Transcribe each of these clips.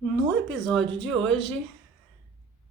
No episódio de hoje,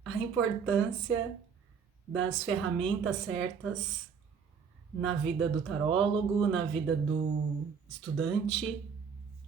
a importância das ferramentas certas na vida do tarólogo, na vida do estudante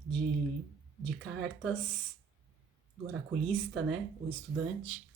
de, de cartas, do oraculista, né? O estudante,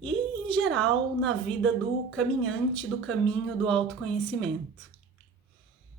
e em geral na vida do caminhante do caminho do autoconhecimento.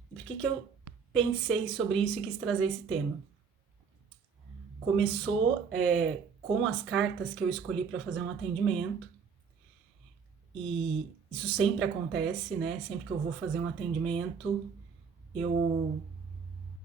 E por que eu pensei sobre isso e quis trazer esse tema? Começou com as cartas que eu escolhi para fazer um atendimento. E isso sempre acontece, né? Sempre que eu vou fazer um atendimento, eu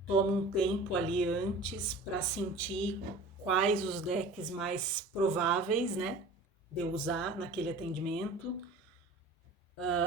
tomo um tempo ali antes para sentir quais os decks mais prováveis, né? De eu usar naquele atendimento.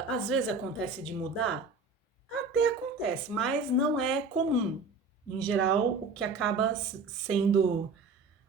Às vezes acontece de mudar, até acontece, mas não é comum. Em geral, o que acaba sendo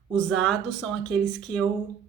usado são aqueles que eu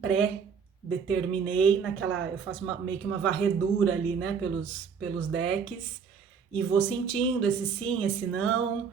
pré-determinei naquela. Eu faço meio que uma varredura ali, né, pelos decks e vou sentindo esse sim, esse não.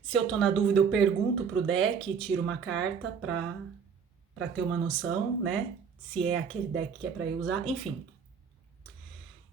Se eu tô na dúvida, eu pergunto pro deck e tiro uma carta pra ter uma noção, né, se é aquele deck que é pra eu usar, enfim.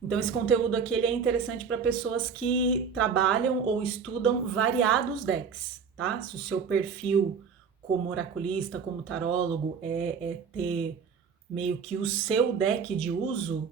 Então esse conteúdo aqui ele é interessante para pessoas que trabalham ou estudam variados decks, tá? Se o seu perfil como oraculista, como tarólogo é ter meio que o seu deck de uso,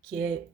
que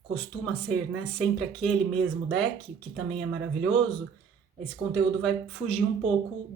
costuma ser, né, sempre aquele mesmo deck, que também é maravilhoso, esse conteúdo vai fugir um pouco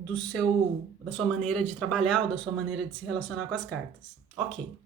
da sua maneira de trabalhar ou da sua maneira de se relacionar com as cartas. Ok.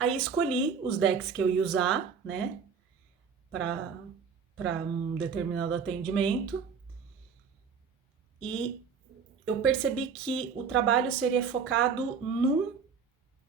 Aí escolhi os decks que eu ia usar, né, para um determinado atendimento e eu percebi que o trabalho seria focado num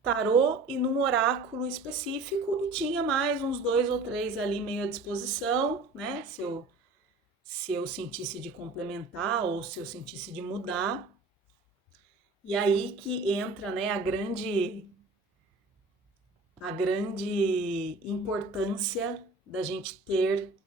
tarô e num oráculo específico e tinha mais uns dois ou três ali meio à disposição, né? Se eu sentisse de complementar ou se eu sentisse de mudar. E aí que entra, né, a grande importância da gente ter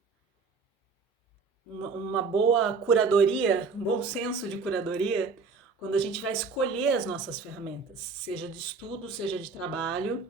uma boa curadoria, um bom senso de curadoria, quando a gente vai escolher as nossas ferramentas, seja de estudo, seja de trabalho,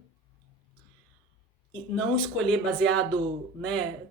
e não escolher baseado, né,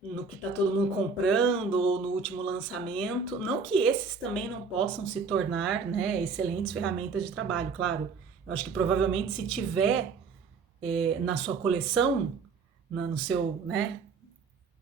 no que está todo mundo comprando ou no último lançamento. Não que esses também não possam se tornar, né, excelentes ferramentas de trabalho, claro. Eu acho que provavelmente se tiver na sua coleção, no seu, né,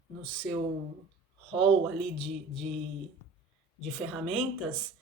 no seu hall ali de ferramentas,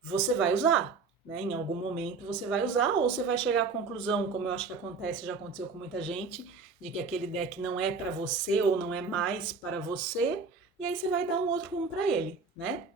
você vai usar, né? Em algum momento você vai usar, ou você vai chegar à conclusão, como eu acho que acontece, já aconteceu com muita gente, de que aquele deck não é para você ou não é mais para você, e aí você vai dar um outro rumo para ele, né?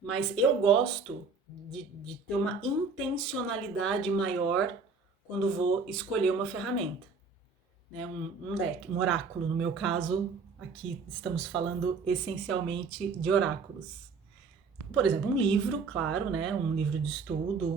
Mas eu gosto de ter uma intencionalidade maior quando vou escolher uma ferramenta, né? Um deck, um oráculo, no meu caso, aqui estamos falando essencialmente de oráculos. Por exemplo, um livro, claro, né? Um livro de estudo,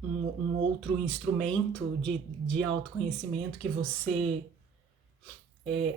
um outro instrumento de autoconhecimento que você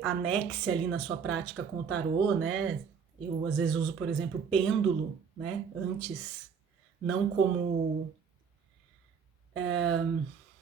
anexe ali na sua prática com o tarô, né? Eu às vezes uso, por exemplo, pêndulo, né? Antes, não como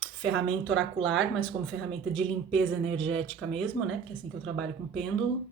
ferramenta oracular, mas como ferramenta de limpeza energética mesmo, né? Porque é assim que eu trabalho com pêndulo.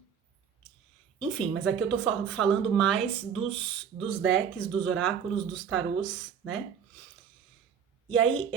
Enfim, mas aqui eu tô falando mais dos decks, dos oráculos, dos tarôs, né? E aí,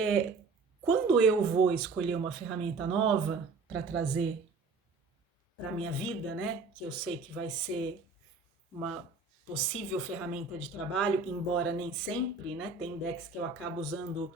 quando eu vou escolher uma ferramenta nova para trazer para minha vida, né, que eu sei que vai ser uma possível ferramenta de trabalho, embora nem sempre, né, tem decks que eu acabo usando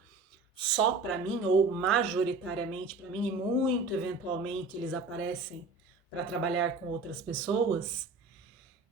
só para mim ou majoritariamente para mim e muito eventualmente eles aparecem para trabalhar com outras pessoas.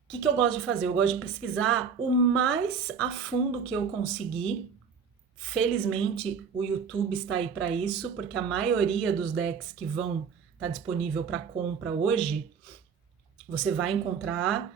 O que eu gosto de fazer? Eu gosto de pesquisar o mais a fundo que eu conseguir. Felizmente, o YouTube está aí para isso, porque a maioria dos decks que vão estar disponível para compra hoje, você vai encontrar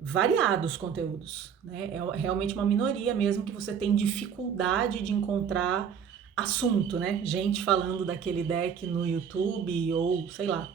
variados conteúdos, né? É realmente uma minoria mesmo que você tem dificuldade de encontrar assunto, né? Gente falando daquele deck no YouTube ou, sei lá,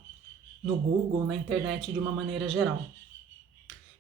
no Google, na internet de uma maneira geral.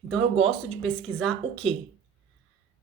Então eu gosto de pesquisar o quê?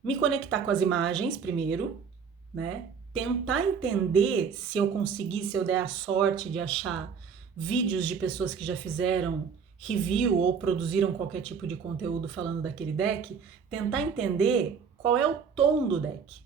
Me conectar com as imagens primeiro, né? Tentar entender se eu conseguir, se eu der a sorte de achar vídeos de pessoas que já fizeram review ou produziram qualquer tipo de conteúdo falando daquele deck, tentar entender qual é o tom do deck,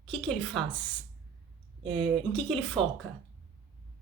o que ele faz, em que ele foca,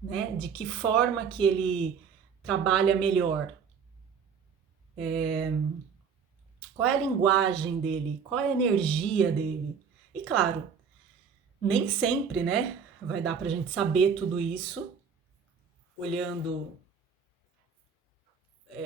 né? De que forma que ele trabalha melhor, qual é a linguagem dele, qual é a energia dele. E claro, nem sempre, né, vai dar pra gente saber tudo isso olhando,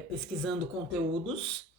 pesquisando conteúdos.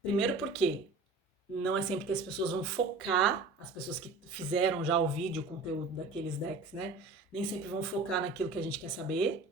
Primeiro porque não é sempre que as pessoas vão focar, as pessoas que fizeram já o vídeo, o conteúdo daqueles decks, né, nem sempre vão focar naquilo que a gente quer saber.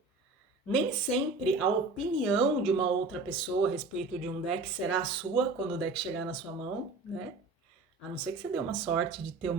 Nem sempre a opinião de uma outra pessoa a respeito de um deck será a sua quando o deck chegar na sua mão, né? A não ser que você dê uma sorte de ter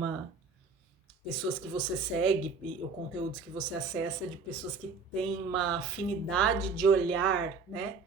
pessoas que você segue ou conteúdos que você acessa de pessoas que têm uma afinidade de olhar, né,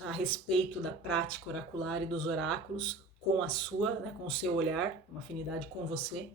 a respeito da prática oracular e dos oráculos com a sua, né, com o seu olhar, uma afinidade com você.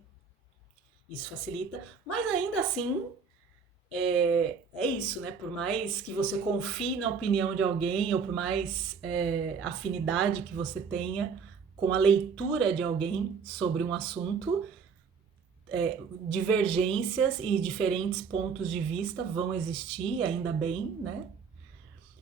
Isso facilita, mas ainda assim é isso, né? Por mais que você confie na opinião de alguém, ou por mais afinidade que você tenha com a leitura de alguém sobre um assunto, divergências e diferentes pontos de vista vão existir, ainda bem, né?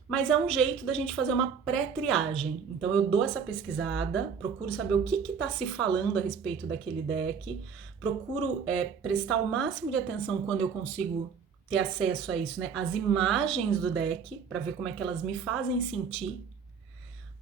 Mas é um jeito da gente fazer uma pré-triagem. Então eu dou essa pesquisada, procuro saber o que está se falando a respeito daquele deck, procuro prestar o máximo de atenção quando eu consigo ter acesso a isso, né? As imagens do deck, para ver como é que elas me fazem sentir,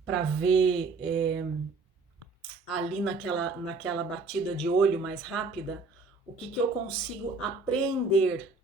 para ver ali naquela batida de olho mais rápida, o que eu consigo apreender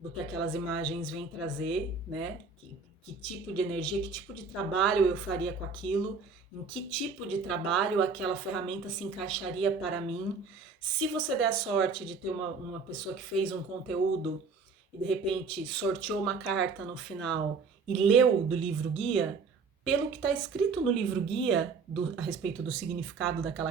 do que aquelas imagens vêm trazer, né? Que tipo de energia, que tipo de trabalho eu faria com aquilo, em que tipo de trabalho aquela ferramenta se encaixaria para mim. Se você der a sorte de ter uma pessoa que fez um conteúdo e de repente sorteou uma carta no final e leu do livro guia, pelo que está escrito no livro guia a respeito do significado daquela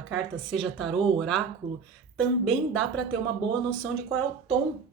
carta, seja tarô ou oráculo, também dá para ter uma boa noção de qual é o tom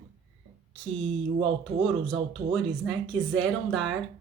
que o autor, os autores, né, quiseram dar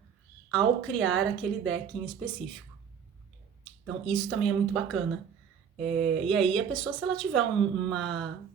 ao criar aquele deck em específico. Então isso também é muito bacana. E aí a pessoa, se ela tiver uma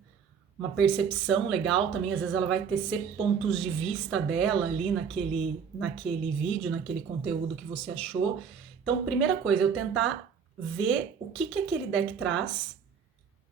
percepção legal também, às vezes ela vai tecer pontos de vista dela ali naquele vídeo, naquele conteúdo que você achou. Então, primeira coisa, eu tentar ver o que aquele deck traz,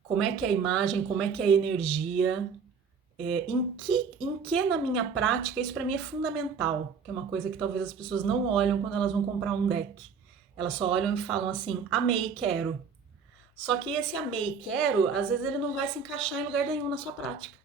como é que é a imagem, como é que é a energia, em que na minha prática, isso para mim é fundamental, que é uma coisa que talvez as pessoas não olham quando elas vão comprar um deck. Elas só olham e falam assim, amei, quero. Só que esse amei, quero, às vezes ele não vai se encaixar em lugar nenhum na sua prática.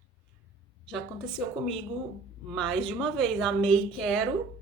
Já aconteceu comigo mais de uma vez, amei, quero,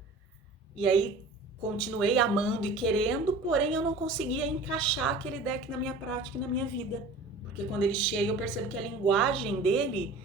e aí continuei amando e querendo, porém eu não conseguia encaixar aquele deck na minha prática e na minha vida. Porque quando ele chega eu percebo que a linguagem dele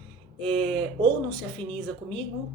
ou não se afiniza comigo,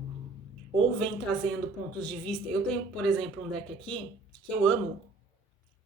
ou vem trazendo pontos de vista. Eu tenho, por exemplo, um deck aqui que eu amo,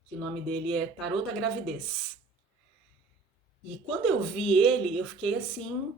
que o nome dele é Tarô da Gravidez. E quando eu vi ele, eu fiquei assim,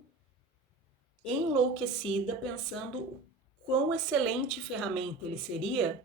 enlouquecida, pensando quão excelente ferramenta ele seria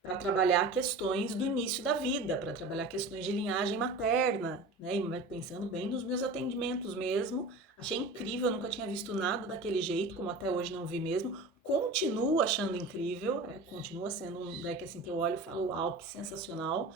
para trabalhar questões do início da vida, para trabalhar questões de linhagem materna, né? E pensando bem nos meus atendimentos mesmo. Achei incrível, nunca tinha visto nada daquele jeito, como até hoje não vi mesmo. Continuo achando incrível, continua sendo um deck assim que eu olho e falo, uau, que sensacional.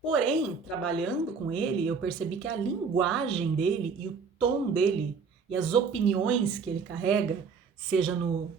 Porém, trabalhando com ele, eu percebi que a linguagem dele e o tom dele e as opiniões que ele carrega, seja no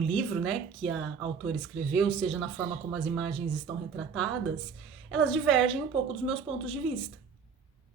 livro, né, que a autora escreveu, seja na forma como as imagens estão retratadas, elas divergem um pouco dos meus pontos de vista,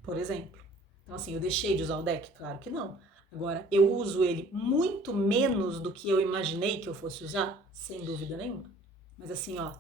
por exemplo. Então, assim, eu deixei de usar o deck? Claro que não. Agora, eu uso ele muito menos do que eu imaginei que eu fosse usar? Sem dúvida nenhuma. Mas assim, ó,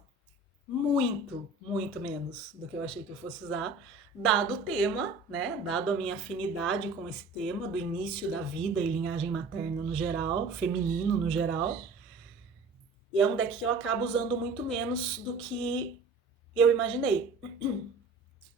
muito, muito menos do que eu achei que eu fosse usar, dado o tema, né? Dado a minha afinidade com esse tema do início da vida e linhagem materna no geral, feminino no geral. E é um deck que eu acabo usando muito menos do que eu imaginei.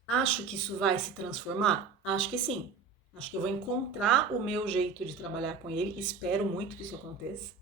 Acho que isso vai se transformar? Acho que sim. Acho que eu vou encontrar o meu jeito de trabalhar com ele. Espero muito que isso aconteça.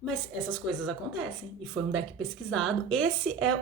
Mas essas coisas acontecem. E foi um deck pesquisado.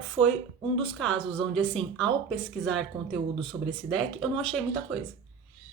Foi um dos casos onde, assim, ao pesquisar conteúdo sobre esse deck, eu não achei muita coisa.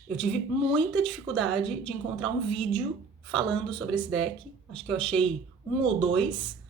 Eu tive muita dificuldade de encontrar um vídeo falando sobre esse deck. Acho que eu achei um ou dois.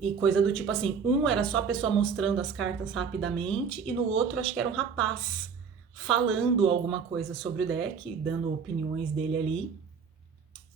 E coisa do tipo assim, um era só a pessoa mostrando as cartas rapidamente, e no outro acho que era um rapaz falando alguma coisa sobre o deck, dando opiniões dele ali.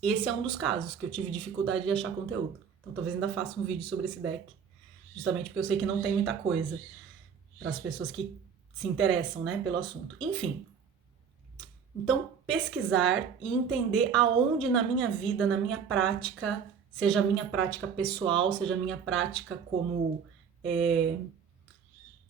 Esse é um dos casos que eu tive dificuldade de achar conteúdo. Então talvez ainda faça um vídeo sobre esse deck, justamente porque eu sei que não tem muita coisa para as pessoas que se interessam, né, pelo assunto. Enfim, então pesquisar e entender aonde na minha vida, na minha prática, seja a minha prática pessoal, seja a minha prática como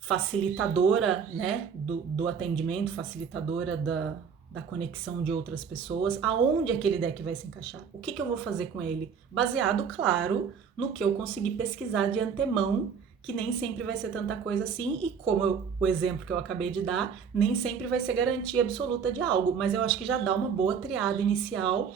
facilitadora, né, do atendimento, facilitadora da conexão de outras pessoas, aonde aquele deck vai se encaixar, o que eu vou fazer com ele, baseado, claro, no que eu consegui pesquisar de antemão, que nem sempre vai ser tanta coisa assim, e como o exemplo que eu acabei de dar, nem sempre vai ser garantia absoluta de algo, mas eu acho que já dá uma boa triada inicial,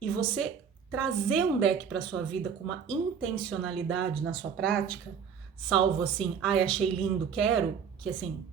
e você trazer um deck para sua vida com uma intencionalidade na sua prática, salvo assim, ai, achei lindo, quero, que assim,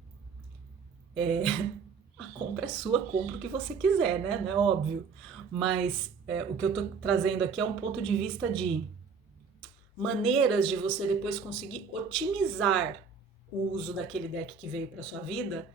a compra é sua, compra o que você quiser, né? Não é óbvio. Mas o que eu tô trazendo aqui é um ponto de vista de maneiras de você depois conseguir otimizar o uso daquele deck que veio para sua vida,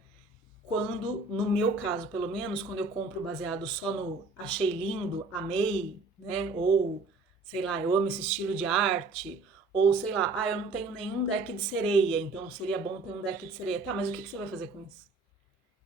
quando, no meu caso, pelo menos, quando eu compro baseado só no achei lindo, amei, né? Ou, sei lá, eu amo esse estilo de arte, ou sei lá, eu não tenho nenhum deck de sereia, então seria bom ter um deck de sereia. Tá, mas o que você vai fazer com isso?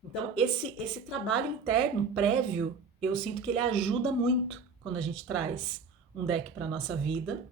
Então, esse trabalho interno, prévio, eu sinto que ele ajuda muito quando a gente traz um deck para nossa vida.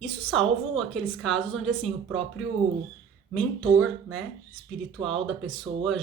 Isso salvo aqueles casos onde, assim, o próprio mentor, né, espiritual da pessoa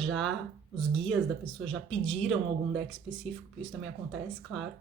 os guias da pessoa já pediram algum deck específico, isso também acontece, claro.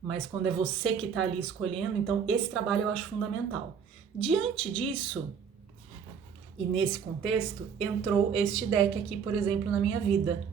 Mas quando é você que está ali escolhendo, então esse trabalho eu acho fundamental. Diante disso, e nesse contexto, entrou este deck aqui, por exemplo, na minha vida,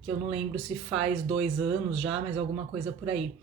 que eu não lembro se faz 2 anos já, mas alguma coisa por aí.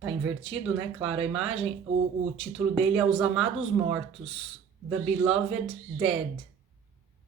Tá invertido, né? Claro, a imagem. O título dele é Os Amados Mortos, The Beloved Dead.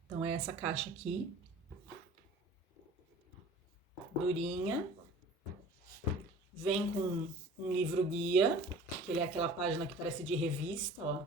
Então é essa caixa aqui, durinha. Vem com um livro guia, que ele é aquela página que parece de revista, ó.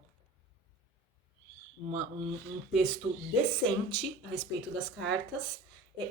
Um texto decente a respeito das cartas.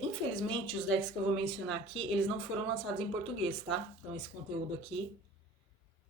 Infelizmente, os decks que eu vou mencionar aqui, eles não foram lançados em português, tá? Então esse conteúdo aqui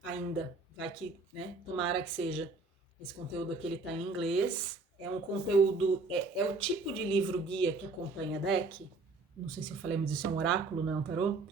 ainda, vai que, né? Tomara que seja. Esse conteúdo aqui ele tá em inglês. É um conteúdo, é o tipo de livro guia que acompanha deck. Não sei se eu falei, mas isso é um oráculo, não é um tarô.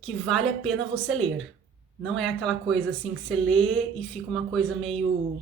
Que vale a pena você ler. Não é aquela coisa assim que você lê e fica uma coisa meio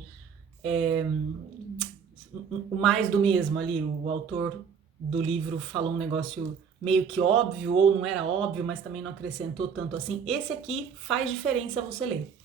o mais do mesmo ali. O autor do livro falou um negócio meio que óbvio ou não era óbvio, mas também não acrescentou tanto assim. Esse aqui faz diferença você ler.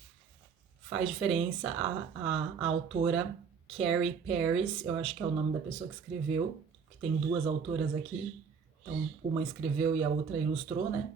Faz diferença. A autora Carrie Paris, eu acho que é o nome da pessoa que escreveu, que tem 2 autoras aqui. Então, uma escreveu e a outra ilustrou, né?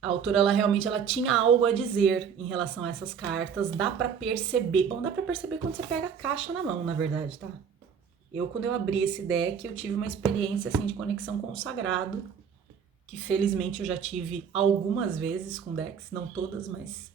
A autora, ela tinha algo a dizer em relação a essas cartas. Dá pra perceber. Bom, dá pra perceber quando você pega a caixa na mão, na verdade, tá? Quando eu abri esse deck, eu tive uma experiência, assim, de conexão com o sagrado, que felizmente eu já tive algumas vezes com decks, não todas, mas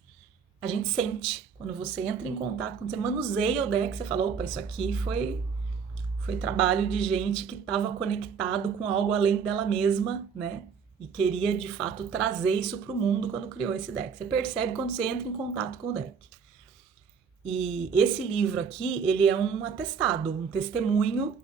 a gente sente. Quando você entra em contato, quando você manuseia o deck, você fala, opa, isso aqui foi trabalho de gente que estava conectado com algo além dela mesma, né? E queria, de fato, trazer isso para o mundo quando criou esse deck. Você percebe quando você entra em contato com o deck. E esse livro aqui, ele é um atestado, um testemunho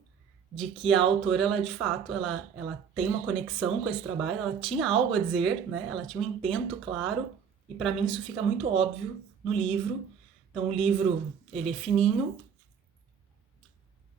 de que a autora, ela de fato, ela tem uma conexão com esse trabalho, ela tinha algo a dizer, né? Ela tinha um intento claro, e para mim isso fica muito óbvio no livro. Então o livro, ele é fininho,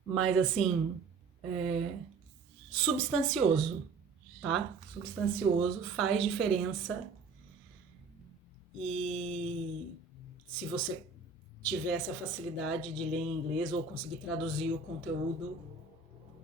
mas assim, substancioso, tá? Substancioso, faz diferença. E se você tiver essa facilidade de ler em inglês ou conseguir traduzir o conteúdo,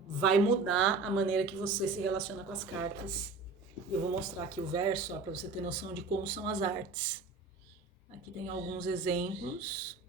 vai mudar a maneira que você se relaciona com as cartas. Eu vou mostrar aqui o verso, para você ter noção de como são as artes. Aqui tem alguns exemplos.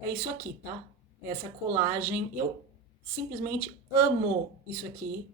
É isso aqui, tá? Essa colagem, eu simplesmente amo isso aqui.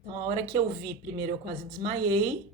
Então, a hora que eu vi, primeiro eu quase desmaiei.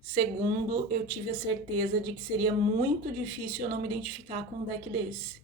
Segundo, eu tive a certeza de que seria muito difícil eu não me identificar com um deck desse.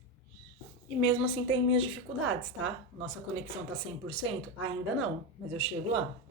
E mesmo assim tem minhas dificuldades, tá? Nossa conexão tá 100%? Ainda não, mas eu chego lá.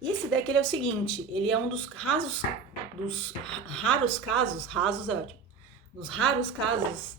E esse deck ele é o seguinte, ele é um dos raros casos, rasos é ótimo, dos raros casos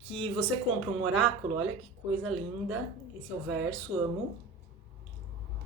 que você compra um oráculo, olha que coisa linda, esse é o verso, amo,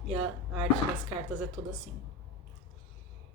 e a arte das cartas é toda assim.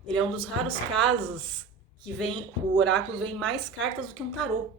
Ele é um dos raros casos que o oráculo vem mais cartas do que um tarô.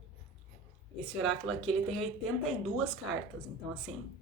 Esse oráculo aqui ele tem 82 cartas, então assim,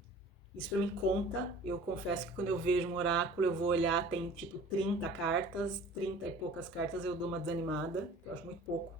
isso pra mim conta. Eu confesso que quando eu vejo um oráculo eu vou olhar, tem tipo 30 cartas, 30 e poucas cartas, eu dou uma desanimada, que eu acho muito pouco.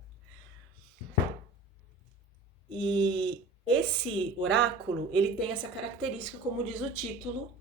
E esse oráculo, ele tem essa característica, como diz o título,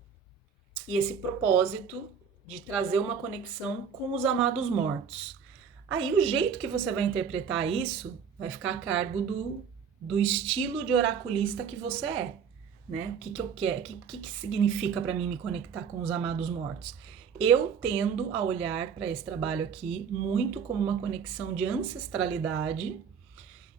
e esse propósito de trazer uma conexão com os amados mortos. Aí o jeito que você vai interpretar isso vai ficar a cargo do estilo de oraculista que você é, né? O que eu quero, o que significa para mim me conectar com os amados mortos? Eu tendo a olhar para esse trabalho aqui muito como uma conexão de ancestralidade.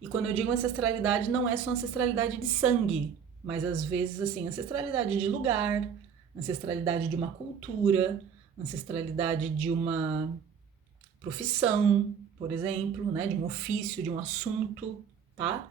E quando eu digo ancestralidade, não é só ancestralidade de sangue, mas às vezes assim, ancestralidade de lugar, ancestralidade de uma cultura, ancestralidade de uma profissão, por exemplo, né, de um ofício, de um assunto, tá?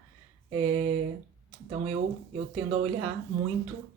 Então eu tendo a olhar muito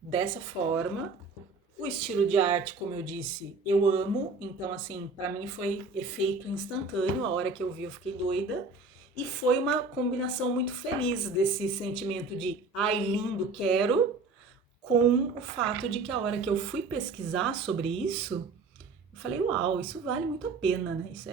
dessa forma. O estilo de arte, como eu disse, eu amo, então assim, para mim foi efeito instantâneo, a hora que eu vi eu fiquei doida. E foi uma combinação muito feliz desse sentimento de ai, lindo, quero, com o fato de que a hora que eu fui pesquisar sobre isso, eu falei, uau, isso vale muito a pena, né? Isso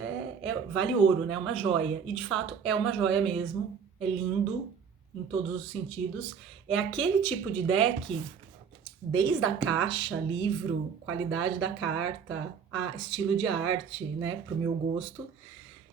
vale ouro, né? É uma joia. E de fato é uma joia mesmo, é lindo em todos os sentidos. É aquele tipo de deck, desde a caixa, livro, qualidade da carta, a estilo de arte, né? Pro meu gosto.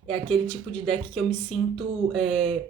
É aquele tipo de deck que eu me sinto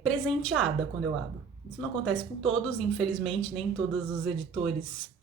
presenteada quando eu abro. Isso não acontece com todos, infelizmente, nem todos os editores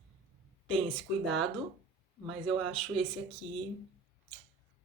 têm esse cuidado, mas eu acho esse aqui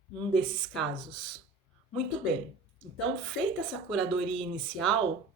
um desses casos. Muito bem, então feita essa curadoria inicial,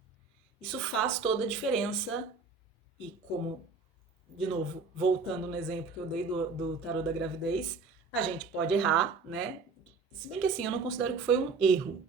isso faz toda a diferença e como, de novo, voltando no exemplo que eu dei do tarô da gravidez, a gente pode errar, né? Se bem que assim, eu não considero que foi um erro.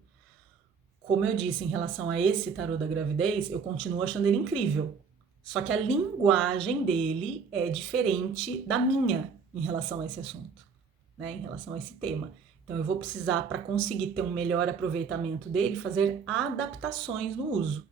Como eu disse em relação a esse tarô da gravidez, eu continuo achando ele incrível. Só que a linguagem dele é diferente da minha em relação a esse assunto, né? Em relação a esse tema. Então eu vou precisar, para conseguir ter um melhor aproveitamento dele, fazer adaptações no uso.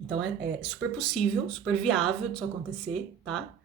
Então é super possível, super viável disso acontecer, tá?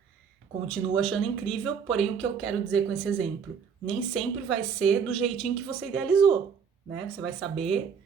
Continuo achando incrível, porém o que eu quero dizer com esse exemplo? Nem sempre vai ser do jeitinho que você idealizou, né? Você vai saber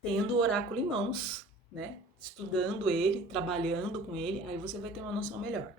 tendo o oráculo em mãos, né? Estudando ele, trabalhando com ele, aí você vai ter uma noção melhor.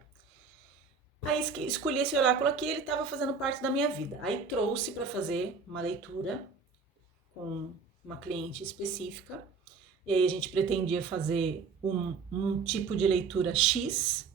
Aí escolhi esse oráculo aqui, ele estava fazendo parte da minha vida. Aí trouxe para fazer uma leitura com uma cliente específica. E aí a gente pretendia fazer um tipo de leitura X.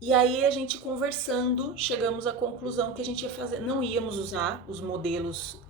E aí a gente conversando, chegamos à conclusão que a gente ia fazer, não íamos usar os modelos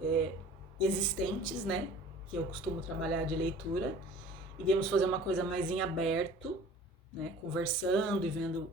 existentes, né? Que eu costumo trabalhar de leitura. Iríamos fazer uma coisa mais em aberto, né? Conversando e vendo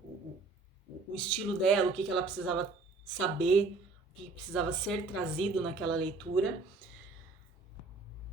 o estilo dela, o que ela precisava saber, o que precisava ser trazido naquela leitura.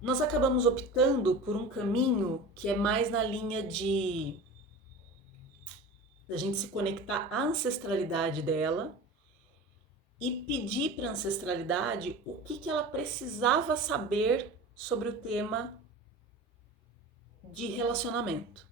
Nós acabamos optando por um caminho que é mais na linha de a gente se conectar à ancestralidade dela e pedir para a ancestralidade o que ela precisava saber sobre o tema de relacionamento.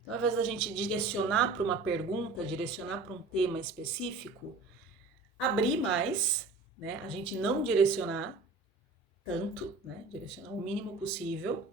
Então, ao invés da gente direcionar para uma pergunta, direcionar para um tema específico, abrir mais, né? A gente não direcionar tanto, né? Direcionar o mínimo possível.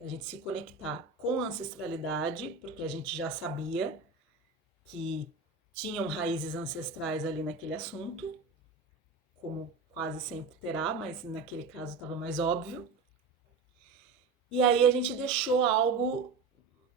A gente se conectar com a ancestralidade, porque a gente já sabia que tinham raízes ancestrais ali naquele assunto, como quase sempre terá, mas naquele caso estava mais óbvio. E aí a gente deixou algo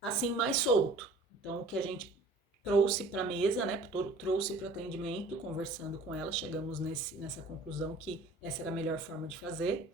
assim mais solto. Então o que a gente trouxe para a mesa, né, trouxe para o atendimento, conversando com ela, chegamos nessa conclusão que essa era a melhor forma de fazer.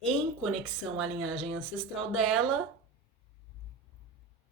Em conexão à linhagem ancestral dela,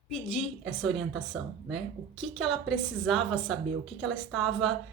pedir essa orientação, né? O que ela precisava saber, o que ela estava,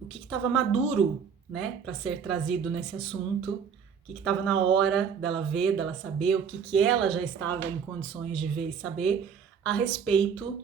o que estava maduro, né, para ser trazido nesse assunto, o que estava na hora dela ver, dela saber, o que ela já estava em condições de ver e saber a respeito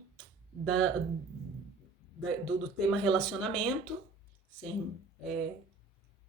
do tema relacionamento, sem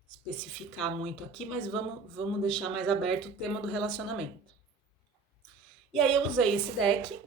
especificar muito aqui, mas vamos deixar mais aberto o tema do relacionamento. E aí eu usei esse deck,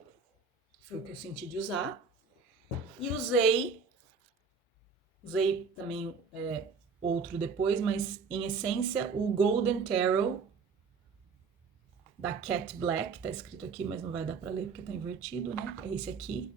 foi o que eu senti de usar, e usei também outro depois, mas em essência o Golden Tarot da Cat Black, tá escrito aqui, mas não vai dar para ler porque tá invertido, né? É esse aqui.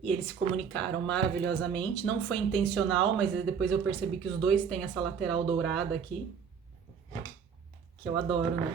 E eles se comunicaram maravilhosamente, não foi intencional, mas depois eu percebi que os dois têm essa lateral dourada aqui, que eu adoro, né?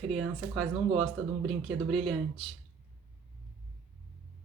Criança quase não gosta de um brinquedo brilhante.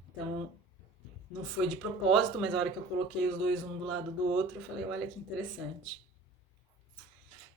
Então, não foi de propósito, mas a hora que eu coloquei os dois um do lado do outro, eu falei, olha que interessante.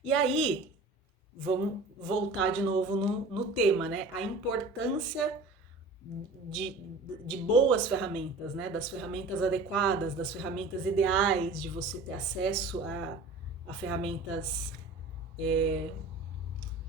E aí, vamos voltar de novo no tema, né? A importância de boas ferramentas, né? Das ferramentas adequadas, das ferramentas ideais, de você ter acesso a ferramentas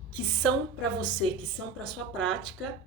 que são para você, que são para sua prática,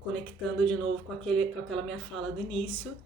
conectando de novo com aquela minha fala do início,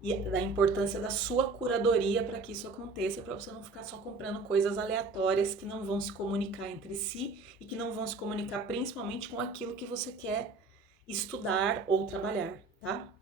e da importância da sua curadoria para que isso aconteça, para você não ficar só comprando coisas aleatórias que não vão se comunicar entre si e que não vão se comunicar principalmente com aquilo que você quer estudar ou trabalhar, tá?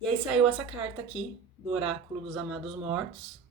E aí saiu essa carta aqui do Oráculo dos Amados Mortos.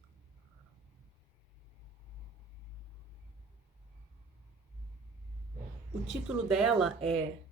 O título dela é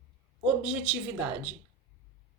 Objetividade.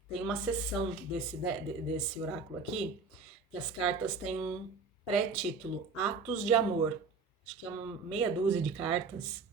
Tem uma seção desse oráculo aqui, que as cartas têm um pré-título, Atos de Amor. Acho que é uma meia dúzia de cartas,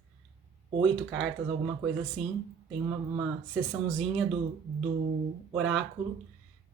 8 cartas, alguma coisa assim. Tem uma seçãozinha do oráculo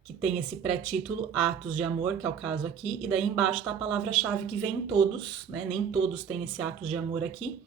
que tem esse pré-título, Atos de Amor, que é o caso aqui, e daí embaixo tá a palavra-chave que vem em todos, né? Nem todos têm esse Atos de Amor aqui.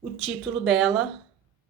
O título dela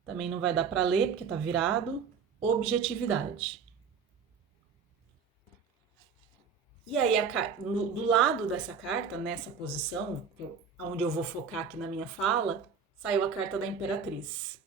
também não vai dar para ler, porque tá virado, Objetividade. E aí, do lado dessa carta, nessa posição, onde eu vou focar aqui na minha fala, saiu a carta da Imperatriz.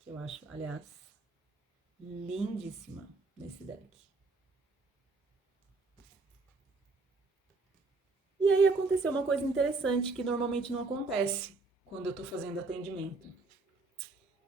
Que eu acho, aliás, lindíssima nesse deck. E aí aconteceu uma coisa interessante que normalmente não acontece quando eu tô fazendo atendimento.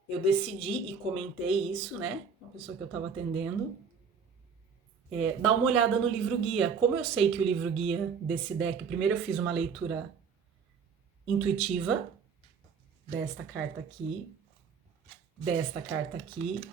Eu decidi e comentei isso, né, com a pessoa que eu tava atendendo, dar uma olhada no livro guia. Como eu sei que o livro guia desse deck, primeiro eu fiz uma leitura intuitiva desta carta aqui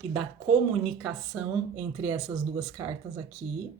e da comunicação entre essas duas cartas aqui,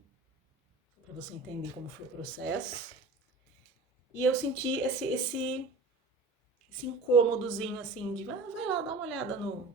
para você entender como foi o processo. E eu senti esse incômodozinho assim de vai lá, dá uma olhada no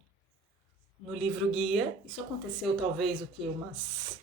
livro guia. Isso aconteceu talvez umas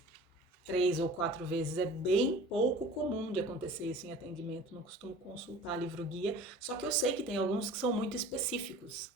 3 ou 4 vezes, é bem pouco comum de acontecer isso em atendimento, não costumo consultar livro guia, só que eu sei que tem alguns que são muito específicos.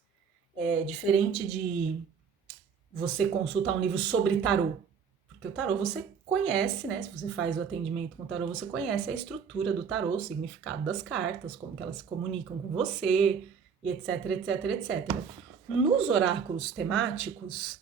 É diferente de você consultar um livro sobre tarô, porque o tarô você conhece, né? Se você faz o atendimento com tarô, você conhece a estrutura do tarô, o significado das cartas, como que elas se comunicam com você, e etc, etc, etc. Nos oráculos temáticos,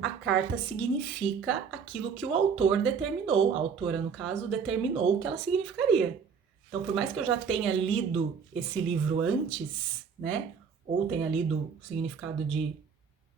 a carta significa aquilo que o autor determinou, a autora, no caso, determinou que ela significaria. Então, por mais que eu já tenha lido esse livro antes, né, ou tenha lido o significado de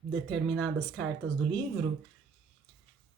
determinadas cartas do livro,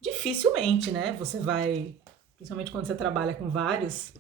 dificilmente, né, você vai, principalmente quando você trabalha com vários,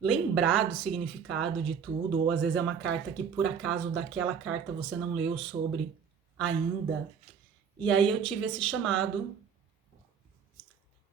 lembrar do significado de tudo, ou às vezes é uma carta que por acaso daquela carta você não leu sobre ainda. E aí eu tive esse chamado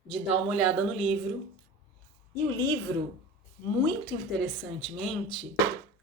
de dar uma olhada no livro. E o livro, muito interessantemente,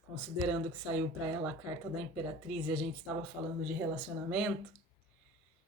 considerando que saiu para ela a carta da Imperatriz e a gente estava falando de relacionamento,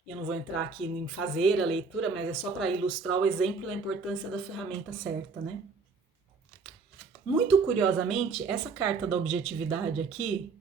e eu não vou entrar aqui em fazer a leitura, mas é só para ilustrar o exemplo da importância da ferramenta certa, né? Muito curiosamente, essa carta da objetividade aqui,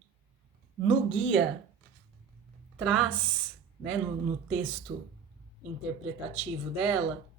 no guia, traz, né, no texto interpretativo dela,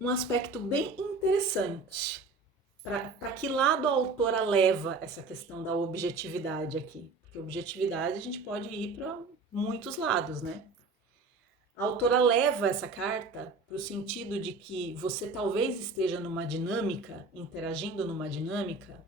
um aspecto bem interessante. Para que lado a autora leva essa questão da objetividade aqui? Porque objetividade a gente pode ir para muitos lados, né? A autora leva essa carta para o sentido de que você talvez esteja numa dinâmica, interagindo numa dinâmica,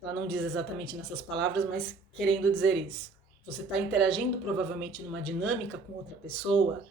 ela não diz exatamente nessas palavras, mas querendo dizer isso. Você está interagindo provavelmente numa dinâmica com outra pessoa,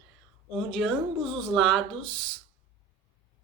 onde ambos os lados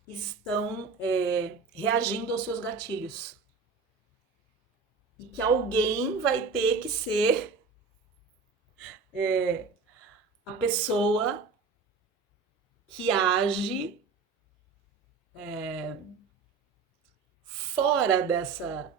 estão reagindo aos seus gatilhos. E que alguém vai ter que ser a pessoa que age fora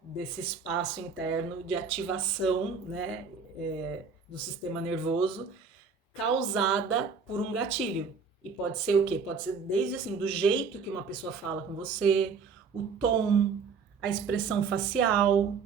desse espaço interno de ativação, né, do sistema nervoso, causada por um gatilho. E pode ser o quê? Pode ser desde assim, do jeito que uma pessoa fala com você, o tom, a expressão facial,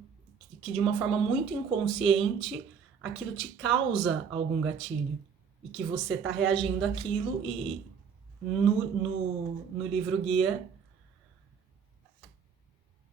que de uma forma muito inconsciente aquilo te causa algum gatilho. E que você está reagindo àquilo e no livro guia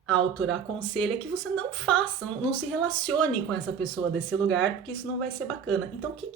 a autora aconselha que você não faça, não se relacione com essa pessoa desse lugar, porque isso não vai ser bacana. Então, o que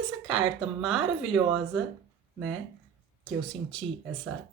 essa carta maravilhosa, né, que eu senti essa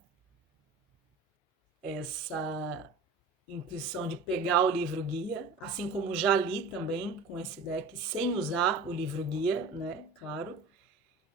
intuição de pegar o livro guia, assim como já li também com esse deck, sem usar o livro guia, né, claro,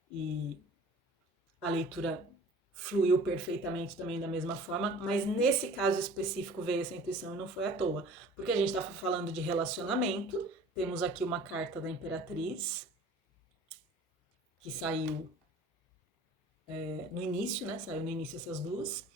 e a leitura fluiu perfeitamente também da mesma forma, mas nesse caso específico veio essa intuição e não foi à toa, porque a gente estava falando de relacionamento, temos aqui uma carta da Imperatriz, que saiu no início, né, saiu no início essas duas,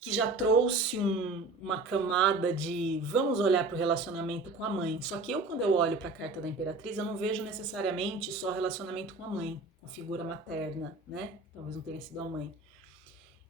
que já trouxe uma camada de vamos olhar para o relacionamento com a mãe, só que quando eu olho para a carta da Imperatriz, eu não vejo necessariamente só relacionamento com a mãe, a figura materna, né? Talvez não tenha sido a mãe.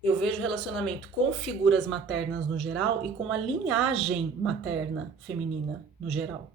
Eu vejo relacionamento com figuras maternas no geral e com a linhagem materna feminina no geral.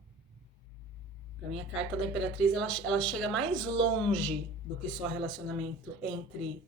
Para mim, a carta da Imperatriz ela chega mais longe do que só relacionamento entre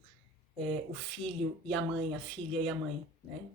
o filho e a mãe, a filha e a mãe, né?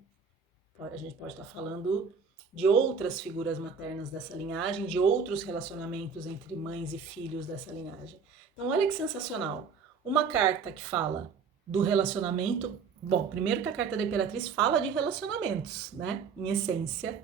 A gente pode estar falando de outras figuras maternas dessa linhagem, de outros relacionamentos entre mães e filhos dessa linhagem. Então, olha que sensacional. Uma carta que fala do relacionamento. Bom, primeiro que a carta da Imperatriz fala de relacionamentos, né? Em essência.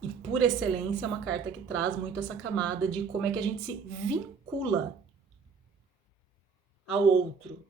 E por excelência é uma carta que traz muito essa camada de como é que a gente se vincula ao outro,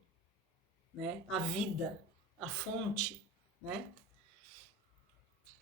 né? A vida, a fonte, né?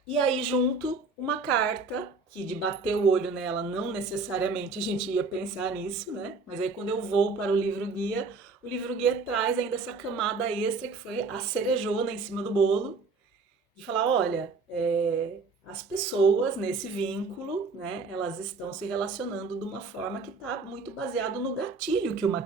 E aí junto uma carta que de bater o olho nela não necessariamente a gente ia pensar nisso, né? Mas aí quando eu vou para o livro guia traz ainda essa camada extra que foi a cerejona em cima do bolo, de falar, olha, as pessoas nesse vínculo, né, elas estão se relacionando de uma forma que está muito baseado no gatilho que uma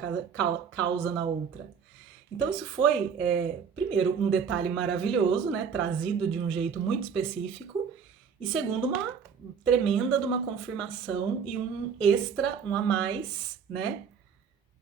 causa na outra. Então isso foi, primeiro, um detalhe maravilhoso, né, trazido de um jeito muito específico, e segundo, uma tremenda de uma confirmação e um extra, um a mais, né,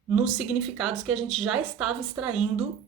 nos significados que a gente já estava extraindo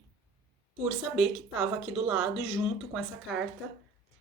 por saber que estava aqui do lado e junto com essa carta,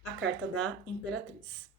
a carta da Imperatriz.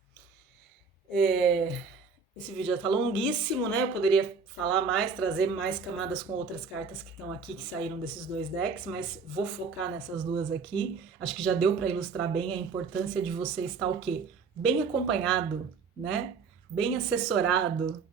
Esse vídeo já tá longuíssimo, né? Eu poderia falar mais, trazer mais camadas com outras cartas que estão aqui, que saíram desses dois decks, mas vou focar nessas duas aqui. Acho que já deu para ilustrar bem a importância de você estar o quê? Bem acompanhado, né? Bem assessorado,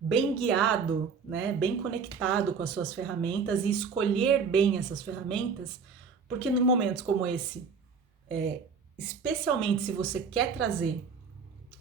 bem guiado, né, bem conectado com as suas ferramentas e escolher bem essas ferramentas, porque em momentos como esse, especialmente se você quer trazer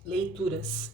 leituras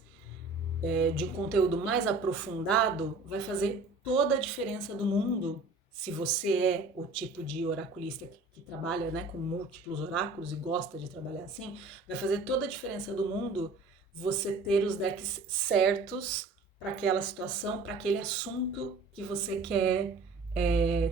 de um conteúdo mais aprofundado, vai fazer toda a diferença do mundo. Se você é o tipo de oraculista que trabalha, né, com múltiplos oráculos e gosta de trabalhar assim, vai fazer toda a diferença do mundo você ter os decks certos para aquela situação, para aquele assunto que você quer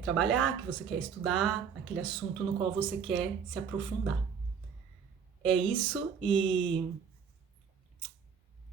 trabalhar, que você quer estudar, aquele assunto no qual você quer se aprofundar. É isso, e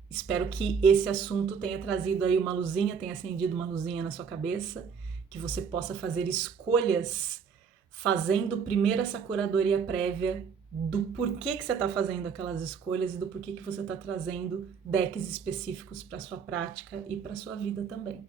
espero que esse assunto tenha trazido aí uma luzinha, tenha acendido uma luzinha na sua cabeça, que você possa fazer escolhas fazendo primeiro essa curadoria prévia do porquê que você está fazendo aquelas escolhas e do porquê que você está trazendo decks específicos para sua prática e para sua vida também.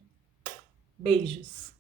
Beijos!